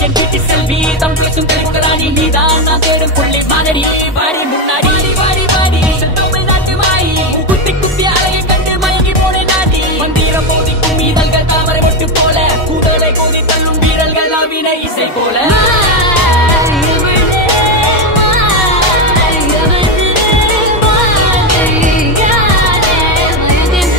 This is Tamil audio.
என் வீட்டு செல்வி தமிழுக்கும் தெளிவுகளானி நீதான் நான் தேடும் புள்ளி மாதடி வாடி முன்னாடி வாடி வாடி தமிழ்நாட்டு மாயி குத்தி குத்தி அலையை கண்டு மயங்கி போனே நாடி மந்திர போதிக்கும் மீதல்கள் தாமரை ஒட்டு போல கூதலை கோதி தள்ளும் வீரர்கள் அவினை இசை போல